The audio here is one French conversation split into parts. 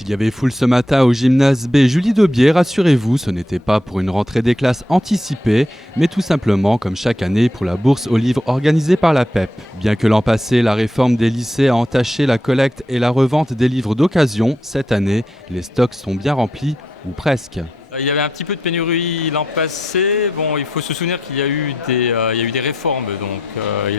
S'il y avait foule ce matin au gymnase B Julie Daubier, rassurez-vous, ce n'était pas pour une rentrée des classes anticipée, mais tout simplement, comme chaque année, pour la bourse aux livres organisée par la PEP. Bien que l'an passé, la réforme des lycées a entaché la collecte et la revente des livres d'occasion, cette année, les stocks sont bien remplis, ou presque. Il y avait un petit peu de pénurie l'an passé. Bon, il faut se souvenir qu'il y a eu des réformes. Donc, il y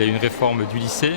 a eu une réforme du lycée.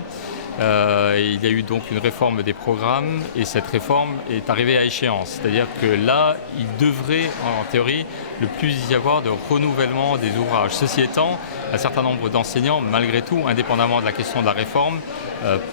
Il y a eu donc une réforme des programmes et cette réforme est arrivée à échéance. C'est-à-dire que là, il devrait, en théorie, le plus y avoir de renouvellement des ouvrages. Ceci étant, un certain nombre d'enseignants, malgré tout, indépendamment de la question de la réforme,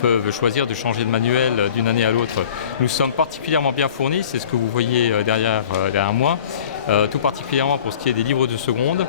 peuvent choisir de changer de manuel d'une année à l'autre. Nous sommes particulièrement bien fournis, c'est ce que vous voyez derrière moi, tout particulièrement pour ce qui est des livres de seconde.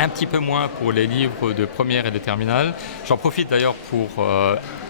Un petit peu moins pour les livres de première et de terminale. J'en profite d'ailleurs pour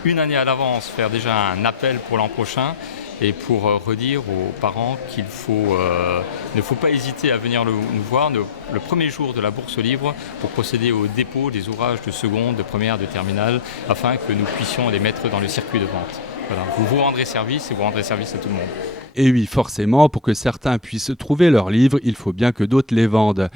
une année à l'avance faire déjà un appel pour l'an prochain et pour redire aux parents qu'il ne faut pas hésiter à venir nous voir le premier jour de la bourse aux livres pour procéder au dépôt des ouvrages de seconde, de première, de terminale afin que nous puissions les mettre dans le circuit de vente. Voilà. Vous vous rendrez service et vous rendrez service à tout le monde. Et oui, forcément, pour que certains puissent trouver leurs livres, il faut bien que d'autres les vendent.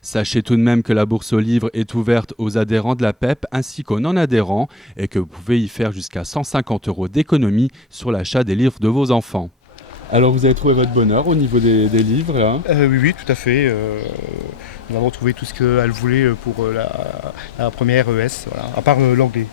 Sachez tout de même que la bourse aux livres est ouverte aux adhérents de la PEP ainsi qu'aux non-adhérents et que vous pouvez y faire jusqu'à 150 € d'économie sur l'achat des livres de vos enfants. Alors vous avez trouvé votre bonheur au niveau des livres hein Oui, tout à fait. Nous avons trouvé tout ce qu'elle voulait pour la première ES, voilà. À part l'anglais.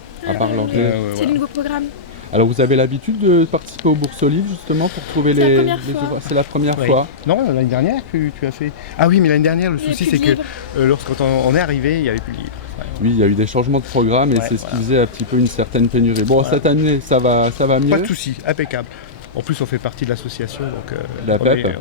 C'est le nouveau programme. Alors vous avez l'habitude de participer aux bourses aux livres justement pour trouver les ouvrages. C'est la première fois. Non, l'année dernière tu as fait. Ah oui, mais l'année dernière le souci c'est que lorsqu'on est arrivé, il n'y avait plus de livres. Ouais. Oui, il y a eu des changements de programme et c'est ce qui faisait un petit peu une certaine pénurie. Bon, cette année ça va mieux. Pas de souci, impeccable. En plus on fait partie de l'association donc la PEP.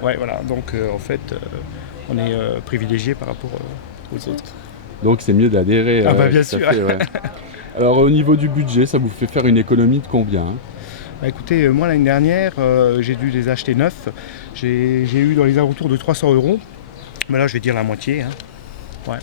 Donc en fait on est privilégié par rapport aux autres. Donc c'est mieux d'adhérer. Bien sûr. Alors au niveau du budget, ça vous fait faire une économie de combien Écoutez, moi l'année dernière, j'ai dû les acheter neufs. J'ai eu dans les alentours de 300 €. Mais là, je vais dire la moitié. Hein. Ouais.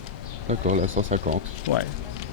D'accord, là 150. Ouais.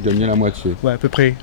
Gagner la moitié. Ouais, à peu près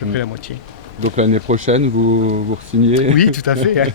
la moitié. Donc l'année prochaine, vous re-signez? Oui, tout à fait.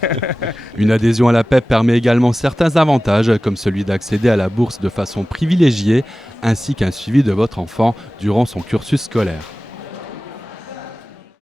Une adhésion à la PEP permet également certains avantages, comme celui d'accéder à la bourse de façon privilégiée, ainsi qu'un suivi de votre enfant durant son cursus scolaire.